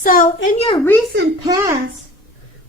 So in your recent past,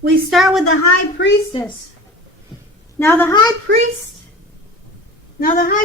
we start with the High Priestess. Now the High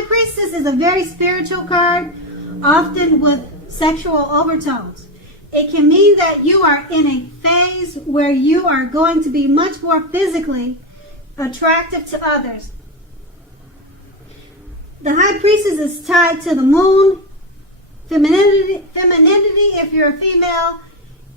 Priestess is a very spiritual card, often with sexual overtones. It can mean that you are in a phase where you are going to be much more physically attractive to others. The High Priestess is tied to the moon, femininity if you're a female,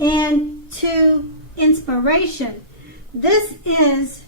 and to inspiration. This is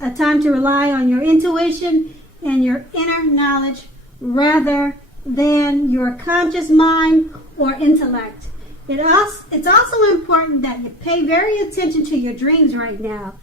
a time to rely on your intuition and your inner knowledge rather than your conscious mind or intellect. It's also important that you pay very attention to your dreams right now.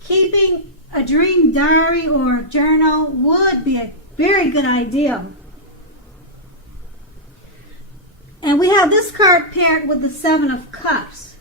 Keeping a dream diary or journal would be a very good idea. And we have this card paired with the Seven of Cups.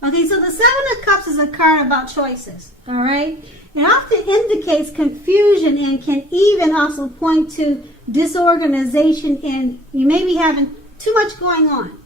Okay, so the Seven of Cups is a card about choices, all right? It often indicates confusion and can even also point to disorganization, and you may be having too much going on.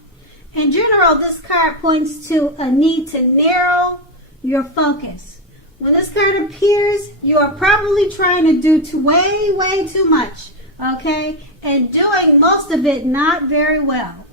In general, this card points to a need to narrow your focus. When this card appears, you are probably trying to do way too much, okay? And doing most of it not very well.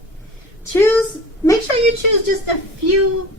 Make sure you choose just a few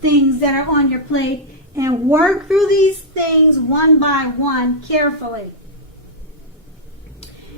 things that are on your plate and work through these things one by one carefully.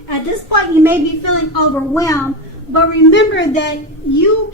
At this point, you may be feeling overwhelmed, but remember that you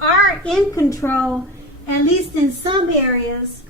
are in control, at least in some areas,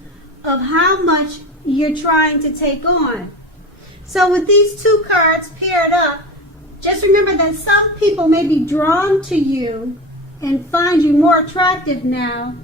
of how much you're trying to take on. So with these two cards paired up, just remember that some people may be drawn to you and find you more attractive now.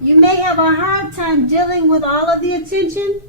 You may have a hard time dealing with all of the attention.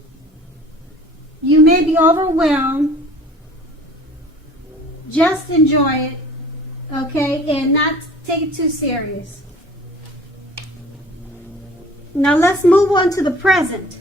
You may be overwhelmed. Just enjoy it, okay, and not take it too serious. Now let's move on to the present.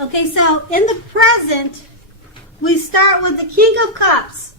Okay, so in the present, we start with the King of Cups.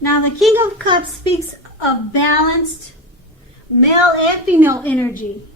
Now the King of Cups speaks of balanced male and female energy.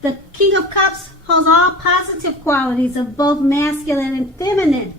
The King of Cups holds all positive qualities of both masculine and feminine.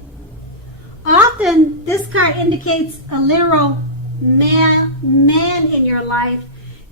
Often, this card indicates a literal man in your life.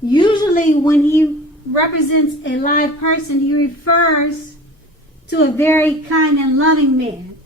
Usually, when he represents a live person, he refers to a very kind and loving man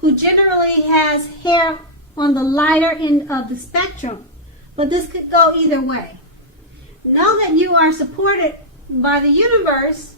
who generally has hair on the lighter end of the spectrum. But this could go either way. Know that you are supported by the universe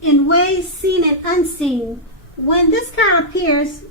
in ways seen and unseen. When this card appears,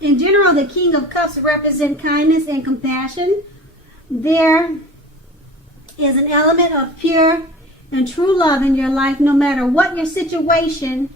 in general, the King of Cups represent kindness and compassion. There is an element of pure and true love in your life, no matter what your situation,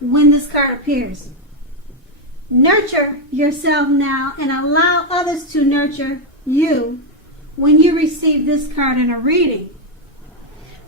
when this card appears. Nurture yourself now and allow others to nurture you when you receive this card in a reading.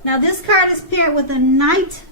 Now this card is paired with the Knight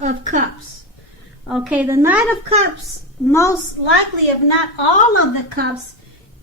of Cups. Okay, the Knight of Cups, most likely, if not all of the cups,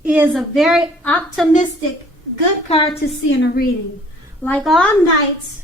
is a very optimistic, good card to see in a reading. Like all knights,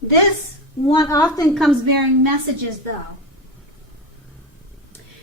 this one often comes bearing messages though.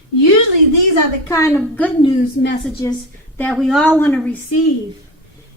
Usually these are the kind of good news messages that we all want to receive.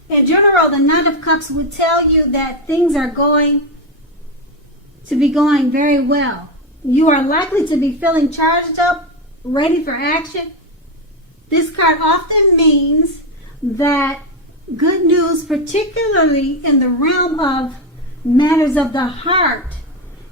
In general, the Knight of Cups would tell you that things are going to be going very well. You are likely to be feeling charged up, ready for action. This card often means that good news, particularly in the realm of matters of the heart,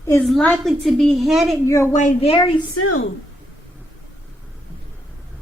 is likely to be headed your way very soon.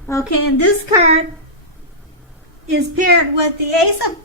Okay, and this card is paired with the Ace of...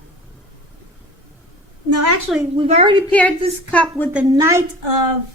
No, actually, we've already paired this cup with the Knight of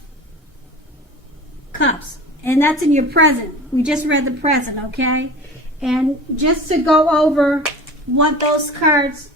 Cups. And that's in your present. We just read the present, okay? And just to go over what those cards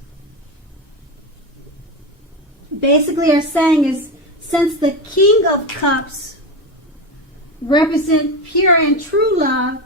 basically are saying is, since the King of Cups represent pure and true love,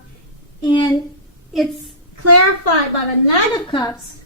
and it's clarified by the Nine of Cups,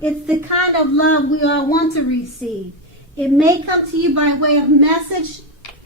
it's the kind of love we all want to receive. It may come to you by way of message,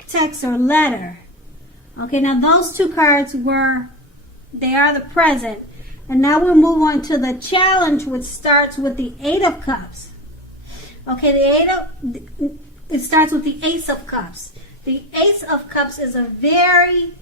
text, or letter. Okay, now those two cards they are the present. And now we'll move on to the challenge, which starts with the Eight of Cups. Okay, it starts with the Ace of Cups. The Ace of Cups is a very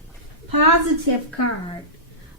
positive card.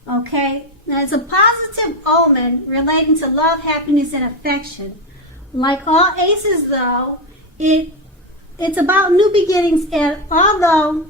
Okay, now it's a positive omen relating to love, happiness, and affection. Like all aces, though, it's about new beginnings, and although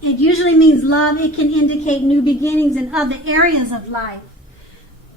it usually means love, it can indicate new beginnings in other areas of life.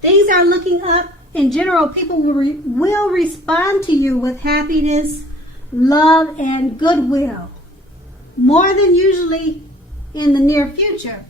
Things are looking up. In general, people will respond to you with happiness, love, and goodwill, more than usually in the near future.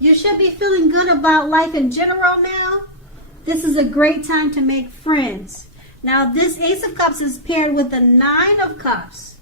You should be feeling good about life in general now. This is a great time to make friends. Now, this Ace of Cups is paired with the Nine of Cups.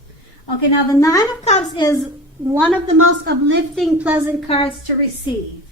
Okay, now the Nine of Cups is one of the most uplifting, pleasant cards to receive.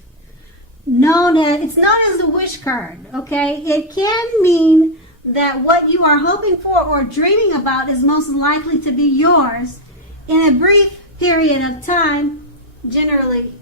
It's known as the wish card, okay? It can mean that what you are hoping for or dreaming about is most likely to be yours in a brief period of time, generally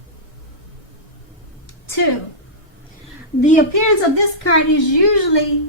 2. The appearance of this card is usually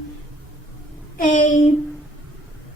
a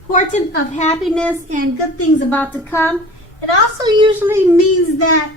portent of happiness and good things about to come. It also usually means that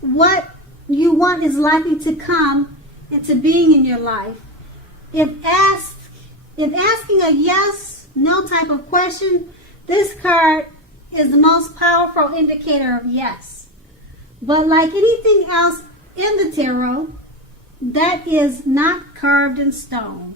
what you want is likely to come into being in your life. If asking a yes, no type of question, this card is the most powerful indicator of yes. But like anything else in the tarot, that is not carved in stone.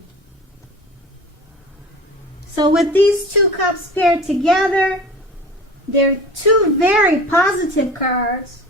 So with these two cups paired together, they're two very positive cards.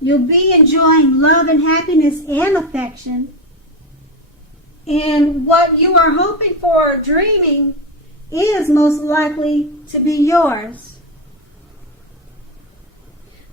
You'll be enjoying love and happiness and affection. And what you are hoping for or dreaming is most likely to be yours.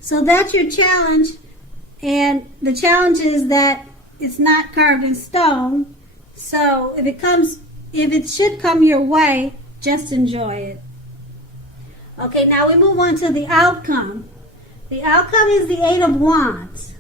So that's your challenge. And the challenge is that it's not carved in stone. So if it should come your way, just enjoy it. Okay, now we move on to the outcome. The outcome is the Eight of Wands.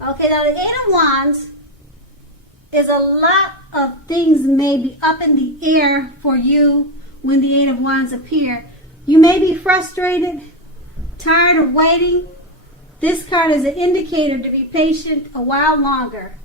Okay, now the Eight of Wands is a lot of things may be up in the air for you when the Eight of Wands appear. You may be frustrated, tired of waiting. This card is an indicator to be patient a while longer.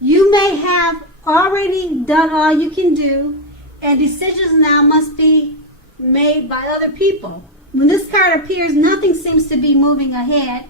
You may have already done all you can do, and decisions now must be made by other people. When this card appears, nothing seems to be moving ahead.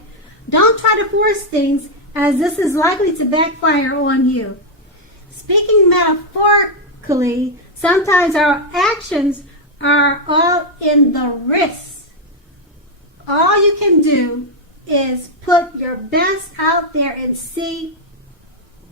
Don't try to force things, as this is likely to backfire on you. Speaking metaphorically, sometimes our actions are all in the risks. All you can do is put your best out there and see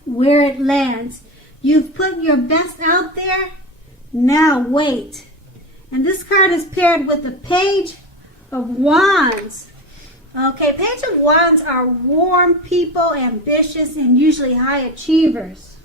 where it lands. You've put your best out there, now wait. And this card is paired with the Page of Wands. Okay, Page of Wands are warm people, ambitious, and usually high achievers.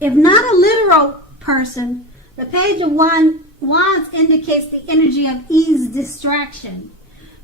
If not a literal person, the Page of Wands indicates the energy of ease, distraction.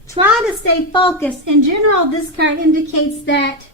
Try to stay focused. In general, this card indicates that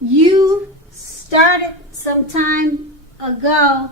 you started some time ago,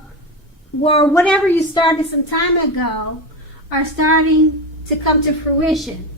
or whatever you started some time ago are starting to come to fruition.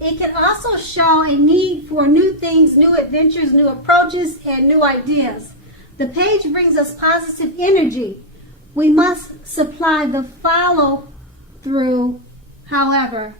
It can also show a need for new things, new adventures, new approaches, and new ideas. The page brings us positive energy. We must supply the follow through, however.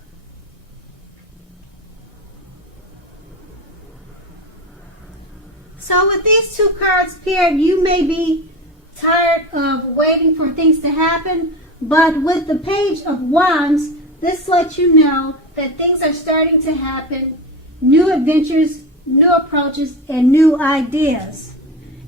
So with these two cards paired, you may be tired of waiting for things to happen, but with the Page of Wands, this lets you know that things are starting to happen, new adventures, new approaches, and new ideas.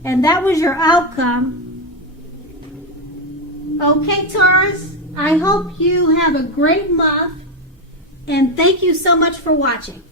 And that was your outcome. Okay, Taurus, I hope you have a great month, and thank you so much for watching.